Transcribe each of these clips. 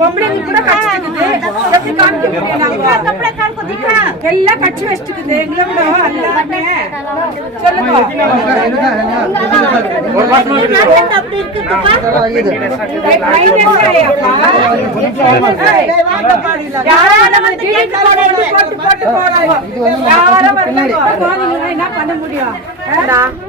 பொம்பளைங்க கூட கச்சிக்குது எப்படி காமிக்க எல்லாம் கட்சி வச்சுக்குது எங்களோட எல்லாமே சொல்லுங்க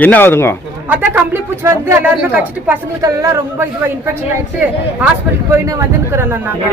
என்ன ஆகுதுங்க? அதான் கம்பளி பூச்சி வந்து எல்லாருமே கச்சிட்டு பசங்களுக்கு எல்லாம் ரொம்ப இதுவா இன்ஃபெக்ஷன் ஆயிடுச்சு ஹாஸ்பிಟಲ್ போயின்னு வந்து நிக்கிறோம் ನಾನು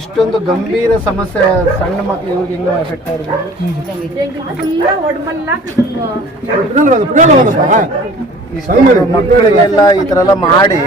ಇಷ್ಟೊಂದು ಗಂಭೀರ ಸಮಸ್ಯೆ ಸಣ್ಣ ಮಕ್ಕಳು ಇವ್ರಿಗೆ ಹೆಂಗ ಎಫೆಕ್ಟ್ ಆಗಿರ್ಬೋದು ಮಕ್ಕಳಿಗೆಲ್ಲ ಈ ಥರ ಎಲ್ಲ ಮಾಡಿ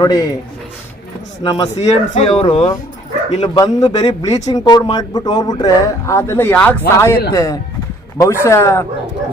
ನೋಡಿ ನಮ್ಮ CMC ಅವರು ಇಲ್ಲಿ ಬಂದು ಬರೀ ಬ್ಲೀಚಿಂಗ್ ಪೌಡರ್ ಮಾಡಿಬಿಟ್ಟು ಹೋಗ್ಬಿಟ್ರೆ ಅದೆಲ್ಲ ಯಾಕೆ ಸಾಯುತ್ತೆ? ಬಹುಶಃ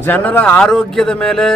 ಜನರ ಆರೋಗ್ಯದ ಮೇಲೆ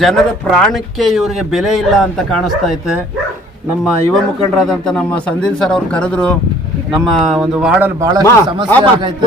ಜನರ ಪ್ರಾಣಕ್ಕೆ ಇವರಿಗೆ ಬೆಲೆ ಇಲ್ಲ ಅಂತ ಕಾಣಿಸ್ತಾ ಐತೆ. ನಮ್ಮ ಯುವ ಮುಖಂಡರಾದಂಥ ನಮ್ಮ ಸಂದೀಪ್ ಸರ್ ಅವ್ರು ಕರೆದ್ರು, ನಮ್ಮ ಒಂದು ವಾರ್ಡಲ್ಲಿ ಬಹಳಷ್ಟು ಸಮಸ್ಯೆ ಆಗೈತೆ,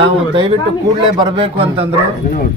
ನಾವು ದಯವಿಟ್ಟು ಕೂಡಲೇ ಬರಬೇಕು ಅಂತಂದ್ರು.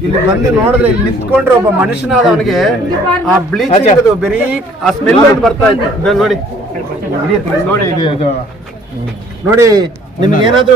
ಇಲ್ಲಿ ಬಂದು ನೋಡಿದ್ರೆ ಇಲ್ಲಿ ನಿಂತ್ಕೊಂಡ್ರೆ ಒಬ್ಬ ಮನುಷ್ಯನಾದವನಿಗೆ ಆ ಬ್ಲೀಚಿಂಗ್ ಬರೀ ಆ ಸ್ಮೆಲ್ ಬರ್ತಾ ಇತ್ತು. ನೋಡಿ ನೋಡಿ ನಿಮ್ಗೆ ಏನಾದ್ರು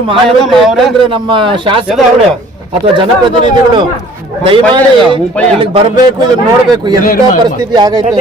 ಅಂದ್ರೆ ನಮ್ಮ ಶಾಸಕರು ಅಥವಾ ಜನಪ್ರತಿನಿಧಿಗಳು ದಯಮಾಡಿ ಇಲ್ಲಿಗೆ ಬರಬೇಕು, ಇದನ್ನ ನೋಡ್ಬೇಕು ಎಂತ ಪರಿಸ್ಥಿತಿ ಆಗೈತೆ.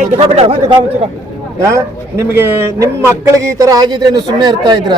ನಿಮಗೆ ನಿಮ್ಮ ಮಕ್ಕಳಿಗೆ ಈ ತರ ಆಗಿದ್ರೆ ನೀವು ಸುಮ್ಮನೆ ಇರ್ತಾ ಇದ್ರ?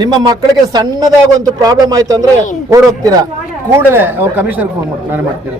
ನಿಮ್ಮ ಮಕ್ಕಳಿಗೆ ಸಣ್ಣದಾಗ ಒಂದು ಪ್ರಾಬ್ಲಮ್ ಆಯ್ತು ಅಂದ್ರೆ ಓಡೋಗ್ತೀರಾ. ಕೂಡಲೇ ಅವ್ರು ಕಮಿಷನರ್ ಫೋನ್ ಮಾಡಿ ನಾನು ಮಾಡ್ತೀನಿ,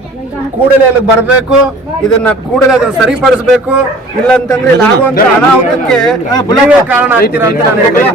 ಕೂಡಲೇ ಅಲ್ಲಿಗೆ ಬರಬೇಕು, ಇದನ್ನ ಕೂಡಲೇ ಅದನ್ನ ಸರಿಪಡಿಸಬೇಕು. ಇಲ್ಲ ಅಂತಂದ್ರೆ ಇದಾಗುವಂತ ಅನಾಹುತಕ್ಕೆ ನೀವೇ ಕಾರಣ ಆಗ್ತೀರಾ ಅಂತ ನಾನು ಹೇಳ್ತೀನಿ.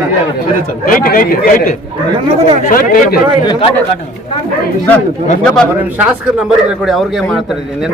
ಶಾಸಕರ ನಂಬರ್ ಇದ್ರೆ ಕೊಡಿ, ಅವ್ರಿಗೆ ಮಾತಾಡಿದ್ದೀನಿ.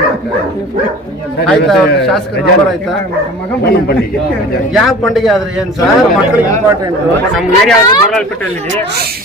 ಆಯ್ತಾ ಶಾಸಕರ ನಂಬರ್ ಆಯ್ತಾ? ಯಾವ ಪಂಡಿಗೆ ಆದ್ರೆ ಏನ್ ಸರ್, ಮಕ್ಕಳಿಗೆ ಇಂಪಾರ್ಟೆಂಟ್.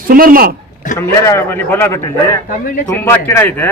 ಸುಮರ್ಮ ನಮ್ಮ ಏರಿಯಾದಲ್ಲಿ ಬೋಲಾಬೆಟ್ಟಲ್ಲಿ ತುಂಬಾ ಗಿಡ ಇದೆ,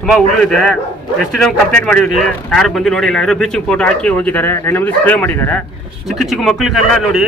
ತುಂಬಾ ಹುಲ್ಲು ಇದೆ. ಎಷ್ಟು ಜನ ಕಂಪ್ಲೇಂಟ್ ಮಾಡಿದ್ರಿ, ಯಾರು ಬಂದು ನೋಡಿಲ್ಲ. ಯಾರೋ ಬ್ಲೀಚಿಂಗ್ ಪೌಡರ್ ಹಾಕಿ ಹೋಗಿದ್ದಾರೆ, ನಮ್ಮದು ಸ್ಪ್ರೇ ಮಾಡಿದ್ದಾರೆ. ಚಿಕ್ಕ ಚಿಕ್ಕ ಮಕ್ಕಳಿಗೆಲ್ಲ ನೋಡಿ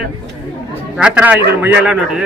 ಯಾವ ಥರ ಆಗಿದ್ದಾರೆ ಮೈಯೆಲ್ಲ ನೋಡಿ.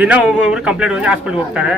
ದಿನ ஒவ்வொரு கம்ப்ளைண்ட் வந்து ஹாஸ்பிட்டல் போகிறாங்க.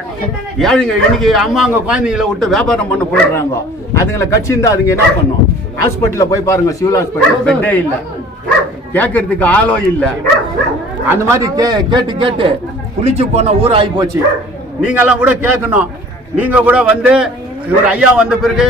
ஏழைங்க இன்னைக்கு அம்மா அங்கே குழந்தைங்களை விட்டு வியாபாரம் பண்ண போயிடுறாங்க. அதுங்களை கட்சியிருந்தா அதுங்க என்ன பண்ணும்? ஹாஸ்பிட்டலில் போய் பாருங்க, சிவில் ஹாஸ்பிட்டல் பெட்டே இல்லை, கேட்கறதுக்கு ஆளோ இல்லை. அந்த மாதிரி கேட்டு கேட்டு புளிச்சு போன ஊர் ஆகி போச்சு. நீங்கெல்லாம் கூட கேட்கணும். நீங்கள் கூட வந்து இவர் ஐயா வந்த பிறகு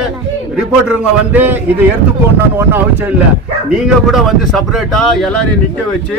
ரிப்போர்ட்டருங்க வந்து இதை எடுத்து போடணும்னு ஒன்றும் அவசியம் இல்லை. நீங்கள் கூட வந்து செப்பரேட்டாக எல்லாரையும் நிற்க வச்சு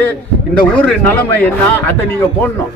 இந்த ஊர் நிலைமை என்ன அதை நீங்கள் போடணும்.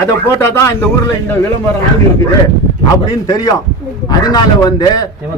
அதை போட்டால் தான் இந்த ஊரில் இந்த விளம்பரம் வாங்கி இருக்குது அப்படின்னு தெரியும். அதனால வந்து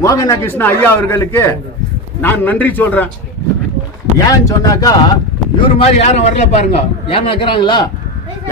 மோகன கிருஷ்ண ஐயா அவர்களுக்கு நான் நன்றி சொல்கிறேன். ஏன்னு சொன்னாக்கா இவர் மாதிரி யாரும் வரல பாருங்க. யாரும் இருக்கிறாங்களா?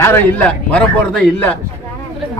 யாரும் இல்லை, வரப்போகிறதும் இல்லை.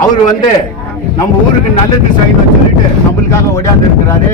அவர் வந்து நம்ம ஊருக்கு நல்லது செய்யணும்னு சொல்லிட்டு நம்மளுக்காக ஓடியாந்து இருக்கிறாரு.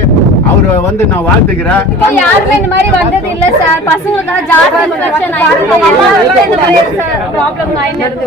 அவரை வந்து நான் வாழ்த்துக்கிறேன். யாருமே இந்த மாதிரி வந்தது இல்ல சார். பசங்களுக்காக ஜாஸ்தி இன்ஃபெக்ஷன் ஆயிருக்கு, எல்லாருமே இந்த மாதிரி ಪ್ರಾಬ್ಲಮ್ ಆயிருக்கு.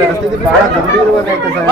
ಪರಿಸ್ಥಿತಿ ಬಹಳ ಗಂಭೀರವಾಗೈತೆ ಸರ್.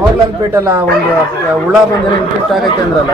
ಮೋರ್ಲಲ್ಪೇಟಲ್ಲ ಒಂದು ಹುಳ ಬಂದ್ರೆ ಇನ್ಫೆಕ್ಟ್ ಆಗೈತೆ ಅಂದ್ರಲ್ಲ,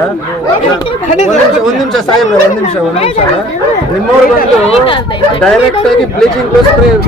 ಒಂದ್ ನಿಮಿಷ ಸಾಹೇಬ್ರೆ, ಒಂದ್ ನಿಮಿಷ ನಿಮ್ಮವ್ರು ಬಂದು ಡೈರೆಕ್ಟ್ ಆಗಿ ಬ್ಲೀಚಿಂಗ್ ಸ್ಪ್ರೆಡ್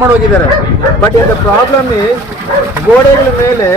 ಮಾಡಿ ಹೋಗಿದ್ದಾರೆ. ಬಟ್ ದ ಪ್ರಾಬ್ಲಮ್ ಈಸ್ ಗೋಡೆಗಳ ಮೇಲೆ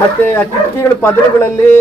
ಮತ್ತೆ ಆ ಕಿಟಕಿಗಳ ಪದರುಗಳಲ್ಲಿ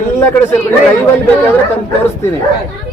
ಎಲ್ಲ ಕಡೆ ಸೇರ್ಕೊಂಡು ಲೈವಲ್ಲಿ ಬೇಕಾದ್ರೆ ತಂದು ತೋರಿಸ್ತೀನಿ.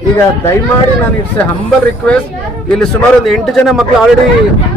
ಈಗ ದಯಮಾಡಿ ನಾನು ಇಟ್ಸ್ ಎ ಹಂಬಲ್ ರಿಕ್ವೆಸ್ಟ್. ಇಲ್ಲಿ ಸುಮಾರು ಒಂದು 8 ಜನ ಮಕ್ಕಳು already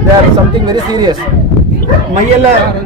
they are something very serious.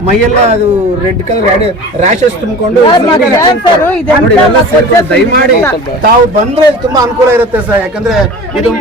ಮೈಯೆಲ್ಲ ಅದು ರೆಡ್ ಕಲರ್ ರ್ಯಾಶಸ್ ತುಂಬಿಕೊಂಡು ದಯಮಾಡಿ ತಾವು ಬಂದ್ರೆ ತುಂಬಾ ಅನುಕೂಲ ಇರುತ್ತೆ ಸರ್. ಯಾಕಂದ್ರೆ ಇದು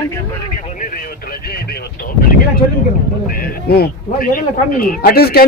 at least can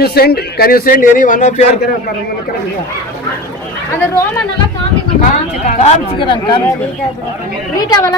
you send any one of your அந்த ரோமன் எல்லாம் ಕಾಮಿಸ್ಕರಲ್ಲ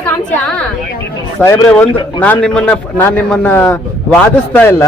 ಕಾಮಿಸಾ ಸಾಹೇಬ್ರೆ, ಒಂದು ನಾನು ನಿಮ್ಮನ್ನ ವಾದಿಸ್ತಾ ಇಲ್ಲ.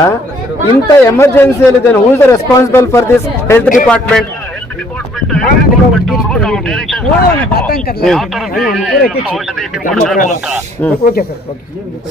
ಇಂಥ ಎಮರ್ಜೆನ್ಸಿಯಲ್ಲಿ ಇದ್ದೇನೆ. Who is the responsible for this health department?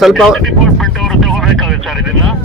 ಸ್ವಲ್ಪ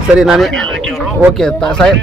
ಸರಿ, ನಾನು ಓಕೆ ಸಾಹೇಬ್,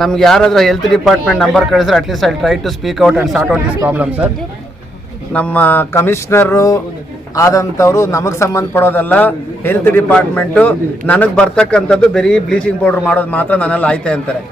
ನಮ್ಗೆ ಯಾರಾದ್ರೂ ಹೆಲ್ತ್ ಡಿಪಾರ್ಟ್ಮೆಂಟ್ ನಂಬರ್ ಕಳಿಸಿದ್ರೆ at least I try to speak out and sort out this problem sir. ನಮ್ಮ ಕಮಿಷನರು ಆದಂಥವ್ರು ನಮಗೆ ಸಂಬಂಧಪಡೋದಲ್ಲ, ಹೆಲ್ತ್ ಡಿಪಾರ್ಟ್ಮೆಂಟು ನನಗೆ ಬರ್ತಕ್ಕಂಥದ್ದು ಬರೀ ಬ್ಲೀಚಿಂಗ್ ಪೌಡ್ರ್ ಮಾಡೋದು ಮಾತ್ರ ನನ್ನಲ್ಲಿ ಆಯ್ತೆ ಅಂತಾರೆ.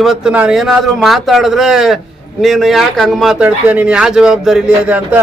ಇವತ್ತು ನಾನು ಏನಾದರೂ ಮಾತಾಡಿದ್ರೆ ನೀನು ಯಾಕೆ ಹಂಗೆ ಮಾತಾಡ್ತೀಯ, ನೀನು ಯಾವ ಜವಾಬ್ದಾರಿಲಿ ಇದೆ ಅಂತ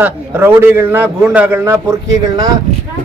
ರೌಡಿಗಳನ್ನ, ಗೂಂಡಾಗಳನ್ನ, ಪುರ್ಕಿಗಳನ್ನ,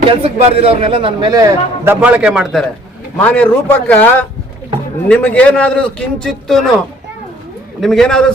ಕೆಲ್ಸಕ್ಕೆ ಬಾರ್ದಿರೋರ್ನೆಲ್ಲ ನನ್ನ ಮೇಲೆ ದಬ್ಬಾಳಿಕೆ ಮಾಡ್ತಾರೆ. ಮಾನ್ಯ ರೂಪಕ್ಕ, ನಿಮಗೇನಾದ್ರೂ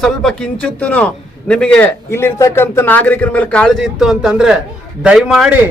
ಸ್ವಲ್ಪ ಕಿಂಚಿತ್ತೂ ನಿಮಗೆ ಇಲ್ಲಿರ್ತಕ್ಕಂಥ ನಾಗರಿಕರ ಮೇಲೆ ಕಾಳಜಿ ಇತ್ತು ಅಂತಂದ್ರೆ ದಯಮಾಡಿ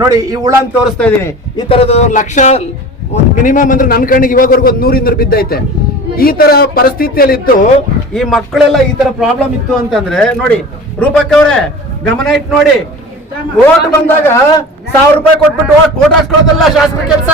ನೋಡಿ, ಈ ಹುಳನ್ ತೋರಿಸ್ತಾ ಇದ್ದೀನಿ. ಈ ತರದ್ದು ಲಕ್ಷ ಮಿನಿಮಮ್ ಅಂದ್ರೆ ನನ್ನ ಕಣ್ಣಿಗೆ ಇವಾಗವರೆಗೂ 100 ಬಿದ್ದೈತೆ. ಈ ತರ ಪರಿಸ್ಥಿತಿಯಲ್ಲಿದ್ದು ಈ ಮಕ್ಕಳೆಲ್ಲ ಈ ತರ ಪ್ರಾಬ್ಲಮ್ ಇತ್ತು ಅಂತಂದ್ರೆ ನೋಡಿ, ರೂಪಕ್ಕ ಅವರೇ ಗಮನ ಇಟ್ಟು ನೋಡಿ. ಓಟ್ ಬಂದಾಗ 1000 ರೂಪಾಯಿ ಕೊಟ್ಬಿಟ್ಟು ಕೋಟ್ ಹಾಕ್ಸ್ಕೊಳ್ಳೋದಲ್ಲ ಶಾಸಕರ ಕೆಲಸ.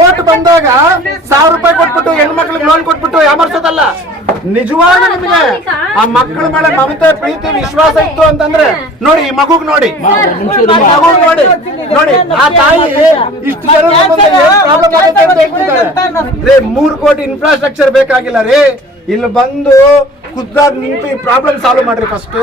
ಓಟ್ ಬಂದಾಗ 1000 ರೂಪಾಯಿ ಕೊಟ್ಬಿಟ್ಟು ಹೆಣ್ಮಕ್ಳಿಗೆ ಲೋನ್ ಕೊಟ್ಬಿಟ್ಟು ಯಾಮರ್ಸೋದಲ್ಲ. ನಿಜವಾಗ ನಿಮಗೆ ಆ ಮಕ್ಕಳ ಮೇಲೆ ಮಮತೆ, ಪ್ರೀತಿ, ವಿಶ್ವಾಸ ಇತ್ತು ಅಂತಂದ್ರೆ ನೋಡಿ, ಈ ಮಗುಗ್ ನೋಡಿ, ನೋಡಿ ಆ ತಾಯಿ ಇಷ್ಟು ಜನ 3 ಕೋಟಿ ಇನ್ಫ್ರಾಸ್ಟ್ರಕ್ಚರ್ ಬೇಕಾಗಿಲ್ಲ ರೀ. ಇಲ್ಲಿ ಬಂದು ಖುದ್ದಾಗಿ ನಿಂತು ಈ ಪ್ರಾಬ್ಲಮ್ ಸಾಲ್ವ್ ಮಾಡ್ರಿ ಫಸ್ಟ್.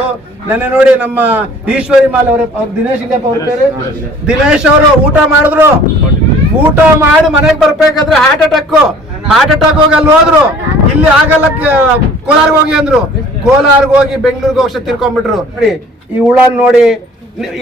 ನೆನ್ನೆ ನೋಡಿ ನಮ್ಮ ಈಶ್ವರಿ ಮಾಲ್ ಅವರ ದಿನೇಶ್ ಇಲ್ಲಪ್ಪ ಅವ್ರ പേര് ದಿನೇಶ್ ಅವರು ಊಟ ಮಾಡಿ ಮನೆಗೆ ಬರ್ಬೇಕಾದ್ರೆ ಹಾರ್ಟ್ ಅಟ್ಯಾಕ್ ಹೋಗಿ ಅಲ್ಲಿ ಹೋದ್ರು. ಇಲ್ಲಿ ಆಗಲ್ಲ, ಕೋಲಾರ್ಗೆ ಹೋಗಿ ಅಂದ್ರು. ಕೋಲಾರ್ಗೆ ಹೋಗಿ ಬೆಂಗಳೂರಿಗೆ ಹೋಗಿ ತಿರ್ಕೊಂಡ್ಬಿಟ್ರು. ನೋಡಿ ಈ ಹುಳ ನೋಡಿ,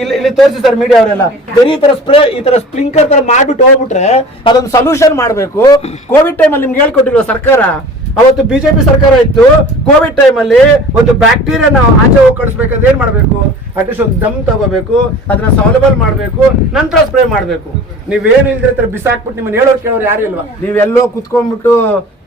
ಇಲ್ಲಿ ತೋರಿಸಿ ಸರ್ ಮೀಡಿಯಾ ಅವರೆಲ್ಲ. ಬರೀ ಈ ತರ ಸ್ಪ್ರೇ, ಈ ತರ ಸ್ಪ್ರಿಂಕ್ಲರ್ ತರ ಮಾಡ್ಬಿಟ್ಟು ಹೋಗ್ಬಿಟ್ರೆ ಅದೊಂದು ಸೊಲ್ಯೂಷನ್ ಮಾಡ್ಬೇಕು. ಕೋವಿಡ್ ಟೈಮಲ್ಲಿ ನಿಮ್ಗೆ ಹೇಳ್ಕೊಟ್ಟಿರುವ ಸರ್ಕಾರ, ಅವತ್ತು ಬಿಜೆಪಿ ಸರ್ಕಾರ ಇತ್ತು. ಕೋವಿಡ್ ಟೈಮಲ್ಲಿ ಒಂದು ಬ್ಯಾಕ್ಟೀರಿಯಾ ನಾವು ಆಚೆ ಹೋಗಿ ಕಳಿಸ್ಬೇಕಾದ್ರೆ ಏನ್ ಮಾಡ್ಬೇಕು, ಅಟ್ಲೀಸ್ಟ್ ಒಂದು ದಮ್ ತಗೋಬೇಕು, ಅದನ್ನ ಸಾಲ್ವಬಲ್ ಮಾಡ್ಬೇಕು, ನಂತರ ಸ್ಪ್ರೇ ಮಾಡ್ಬೇಕು. ನೀವೇನು ಇಲ್ದಿರ ಬಿಸಾಕ್ಬಿಟ್ಟು ನಿಮ್ಮನ್ನ ಹೇಳೋರು ಕೇಳೋರು ಯಾರು ಇಲ್ವಾ? ನೀವೆಲ್ಲೋ ಕುತ್ಕೊಂಡ್ಬಿಟ್ಟು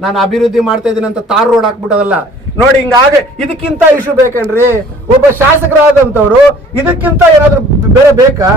ನಾನು ಅಭಿವೃದ್ಧಿ ಮಾಡ್ತಾ ಇದ್ದೀನಿ ಅಂತ ತಾರ್ ರೋಡ್ ಹಾಕ್ಬಿಟ್ಟದಲ್ಲ ನೋಡಿ. ಹಿಂಗಾಗ ಇದಕ್ಕಿಂತ ಇಶ್ಯೂ ಬೇಕನ್ರಿ? ಒಬ್ಬ ಶಾಸಕರಾದಂಥವ್ರು ಇದಕ್ಕಿಂತ ಏನಾದ್ರು ಬೇರೆ ಬೇಕಾ?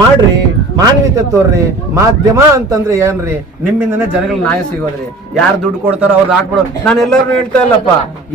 ಮಾಡ್ರಿ, ಮಾನವೀಯತೆ ತೋರ್ರಿ. ಮಾಧ್ಯಮ ಅಂತಂದ್ರೆ ಏನ್ರಿ? ನಿಮ್ಮಿಂದನೇ ಜನಗಳ ನ್ಯಾಯ ಸಿಗೋದ್ರಿ. ಯಾರು ದುಡ್ಡು ಕೊಡ್ತಾರೋ ಅವ್ರದ್ದು ಹಾಕ್ಬಿಡೋ. ನಾನು ಎಲ್ಲರೂ ಹೇಳ್ತಾ ಇಲ್ಲಪ್ಪ,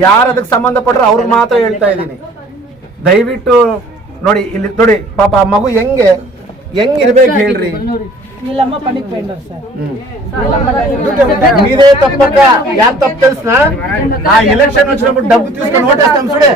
ಯಾರು ಅದಕ್ಕೆ ಸಂಬಂಧಪಟ್ರೆ ಅವ್ರಿಗೆ ಮಾತ್ರ ಹೇಳ್ತಾ ಇದ್ದೀನಿ. ದಯವಿಟ್ಟು ನೋಡಿ, ಇಲ್ಲಿ ನೋಡಿ ಪಾಪ ಆ ಮಗು ಹೆಂಗಿರ್ಬೇಕು ಹೇಳ್ರಿ. మీదే తప్పక యార్ తప్పు తెలుసునా? ఆ ఎలక్షన్ వచ్చినప్పుడు డబ్బు తీసుకొని ఓటేస్తాం చూడే,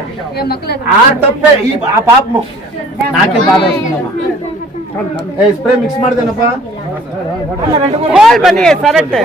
ఆ తప్పే ఆ పాపము. నాకే బాధ వస్తుందమ్మా. ಸ್ಪ್ರೇ ಮಿಕ್ಸ್ ಮಾಡ್ದೇನಪ್ಪ. ಬನ್ನಿ ಸರೆಕ್ಟ್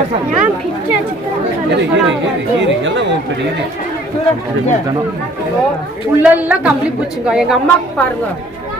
உள்ளெல்லாம் கம்பளி பூச்சுங்க. எங்க அம்மாக்கு பாருங்க,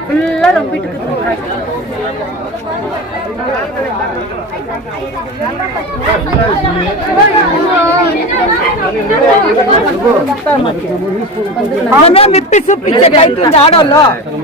ஃபுல்லா ரொம்பிட்டு இருக்குது. ಅವನೇ ಮಿಪ್ಪಿ ಸುಪ್ಪಿಚ್ಚೆ ಕೈತುಂದು ಆಡೋಲ್ಲ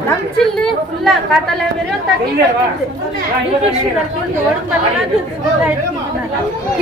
ನಮ್ಚಿಲ್ಲಿ ಫುಲ್ಲ ಕಾತಲೆ ಬೆರೆಯುತ್ತಾಗಿ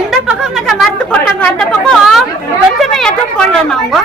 இந்த பக்கம் மருந்து போட்டாங்க, அந்த பக்கம் கொஞ்சமே எதுவும் போடல. நாங்க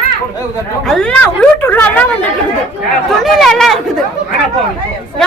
எல்லாம் வீட்டுலாம் வந்துருக்குது, துணியில எல்லாம் இருக்குது.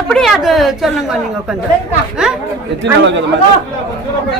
எப்படி அது சொல்லுங்க நீங்க கொஞ்சம்.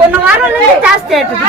கொஞ்ச வாரம் ஜாஸ்தி ஆயிடுது.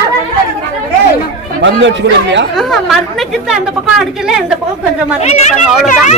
மருந்துக்கு அந்த பக்கம் அடிக்கல, இந்த பக்கம் கொஞ்சம் மருந்து அவ்வளவுதான்.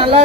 நல்லா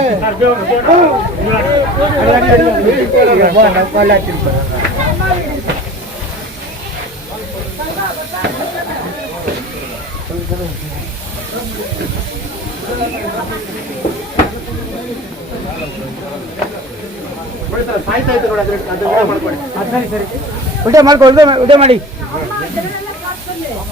ಉಲ್ಟೆ ಮಾಡ್ಕೊಳ್ಳಿ, ಉಲ್ಟೆ ಮಾಡಿ.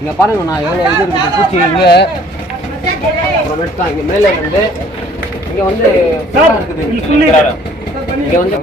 இங்கே பாருங்க, நான் எவ்வளோ இது இருக்குது பூச்சி. இங்கே அப்புறமேட்டு தான் இங்கே மேலே வந்து இங்கே வந்து இருக்குது. இங்கே வந்து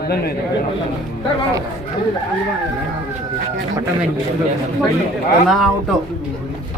అవుట్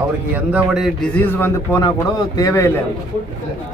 அவருக்கு எந்த ஒரு டிசீஸ் வந்து போனால் கூட தேவையில்லை.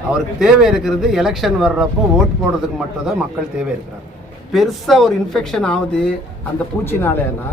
அவருக்கு தேவை இருக்கிறது எலெக்ஷன் வர்றப்போ ஓட்டு போடுறதுக்கு மட்டும் தான் மக்கள் தேவை இருக்கிறாங்க. பெருசாக ஒரு இன்ஃபெக்ஷன் ஆகுது அந்த பூச்சினாலேன்னா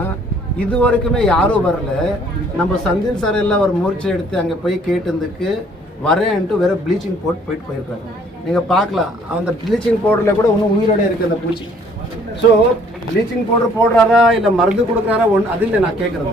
இது வரைக்குமே யாரும் வரல. நம்ம சந்தில் சார் எல்லாம் ஒரு முயற்சி எடுத்து அங்கே போய் கேட்டதுக்கு வரேன்ட்டு வேற ப்ளீச்சிங் போயிட்டு போயிருக்காரு. நீங்கள் பார்க்கலாம், அந்த ப்ளீச்சிங் பவுடரில் கூட இன்னும் உயிரோட இருக்குது அந்த பூச்சி. ஸோ ப்ளீச்சிங் பவுடர் போடுறாரா இல்லை மருந்து கொடுக்குறாரா அது இல்லை நான் கேட்குறது.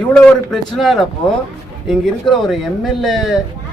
இவ்வளோ ஒரு பிரச்சனை இருப்போ இங்கே இருக்கிற ஒரு எம்எல்ஏ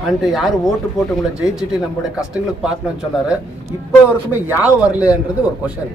அன்ட்டு யார் ஓட்டு போட்டு உங்களை ஜெயிச்சுட்டு நம்மளுடைய கஷ்டங்களுக்கு பார்க்கணும்னு சொன்னார். இப்போ வரைக்குமே யார் வரலைன்றது ஒரு கொஷன்.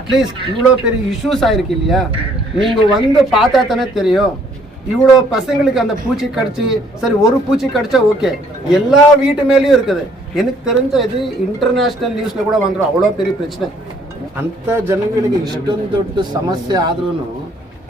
அட்லீஸ்ட் இவ்வளோ பெரிய இஷ்யூஸ் ஆயிருக்கு இல்லையா, நீங்கள் வந்து பார்த்தா தானே தெரியும். இவ்வளோ பசங்களுக்கு அந்த பூச்சி கடிச்சு, சரி ஒரு பூச்சி கடிச்சா ஓகே, எல்லா வீட்டு மேலேயும் இருக்குது. எனக்கு தெரிஞ்ச இது ಇಂಟರ್ನ್ಯಾಷನಲ್ ನ್ಯೂಸ್లో ಕೂಡ ಬಂದರು. ಅவ்வளோ பெரிய ಪ್ರಶ್ನೆ. ಅಂಥ ಜನಗಳಿಗೆ ಇಷ್ಟೊಂದು ದೊಡ್ಡ ಸಮಸ್ಯೆ ಆದ್ರೂ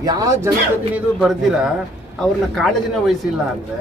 ಯಾವ ಜನಪ್ರತಿನಿಧಿಗಳು ಬರ್ದಿರ ಅವ್ರನ್ನ ಕಾಳಜಿನ ವಹಿಸಿಲ್ಲ ಅಂದರೆ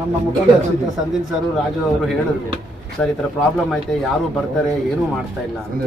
ನಮ್ಮ ಮುಖ್ಯಮಂತ್ರಿ ಸಂದೀಪ್ ಸರ್ ರಾಜು ಅವರು ಹೇಳಿದ್ರು ಸರ್ ಈ ಥರ ಪ್ರಾಬ್ಲಮ್ ಐತೆ ಯಾರು ಬರ್ತಾರೆ ಏನೂ ಮಾಡ್ತಾ ಇಲ್ಲ ಅಂತ.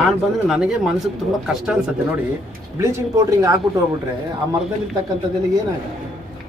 ನಾನು ಬಂದರೆ ನನಗೆ ಮನ್ಸಿಗೆ ತುಂಬ ಕಷ್ಟ ಅನ್ಸುತ್ತೆ. ನೋಡಿ ಬ್ಲೀಚಿಂಗ್ ಪೌಡ್ರ್ ಹಿಂಗೆ ಹಾಕ್ಬಿಟ್ಟು ಹೋಗ್ಬಿಟ್ರೆ ಆ ಮರದಲ್ಲಿರ್ತಕ್ಕಂಥದ್ದೆಲ್ಲ ಏನಾಗುತ್ತೆ.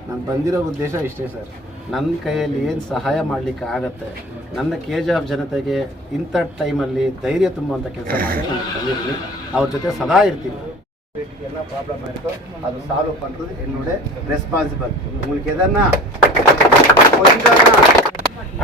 ನಾನು ಬಂದಿರೋ ಉದ್ದೇಶ ಇಷ್ಟೇ ಸರ್, ನನ್ನ ಕೈಯಲ್ಲಿ ಏನು ಸಹಾಯ ಮಾಡಲಿಕ್ಕೆ ಆಗತ್ತೆ, ನನ್ನ KJF ಜನತೆಗೆ ಇಂಥ ಟೈಮಲ್ಲಿ ಧೈರ್ಯ ತುಂಬುವಂಥ ಕೆಲಸ ಮಾಡಿ ನಾನು ಬಂದಿದ್ದೀನಿ. ಅವ್ರ ಜೊತೆ ಸದಾ ಇರ್ತೀನಿ. என்ன ப்ராப்ளம் இருக்கோ அது சால்வ் பண்ணுறது என்னோட ரெஸ்பான்சிபிள். உங்களுக்கு எதனா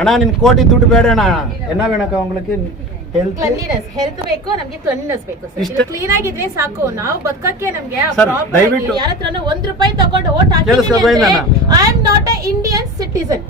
ಅಣ್ಣ ನಿನ್ ಕೋಟಿ ದುಡ್ಡು ಬೇಡ ಅಣ್ಣ. என்ன வேணಕ್ಕ உங்களுக்கு ಹೆಲ್ತ್ ಹೆಲ್ತ್ ಬೇಕು, ನಮ್ಗೆ ಕ್ಲೀನ್ನೆಸ್ ಬೇಕು ಇಷ್ಟ- ಕ್ಲೀನ್ ಆಗಿದ್ರೆ ಸಾಕು. ನಾವು ಬದುಕಕ್ಕೆ ನಮ್ಗೆ ಸರ್, ದಯವಿಟ್ಟು ಯಾರ ಹತ್ರನೂ ₹1 ತಗೊಂಡು ಓಟ್ ಕೇಳಿಸ್ಕೊ ಬೈ ನನ್ನ. I am not a Indian citizen.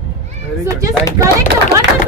So just Thank you. Correct what is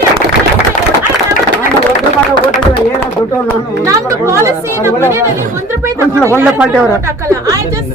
ನಮ್ದು ಪಾಲಿಸಿ ನಮ್ಮ ಮನೆಯಲ್ಲಿ ₹1 ಒಳ್ಳೆ ಪಾರ್ಟಿ ಅವರು. ಹಾಕಲ್ಲ. ಐ ಜಸ್ಟ್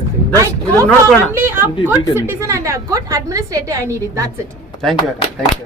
ಇದು ನೋಡ್ಕೊಳ್ಳೋಣ. only a good citizen and a good administrator I need it. That's it. Thank you ಅಕ್ಕ, thank you.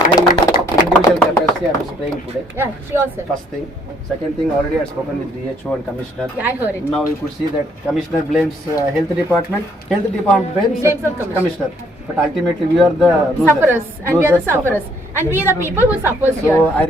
My individual capacity I am spraying today. Yeah, sure sir. First thing. Second thing, already I had spoken with DHO and Commissioner. Yeah, I heard it. Now you could see that Commissioner blames Health Department blames Blames on Commissioner. But ultimately we are the losers. Sufferers and we are the sufferers and we are the people who suffers So here. I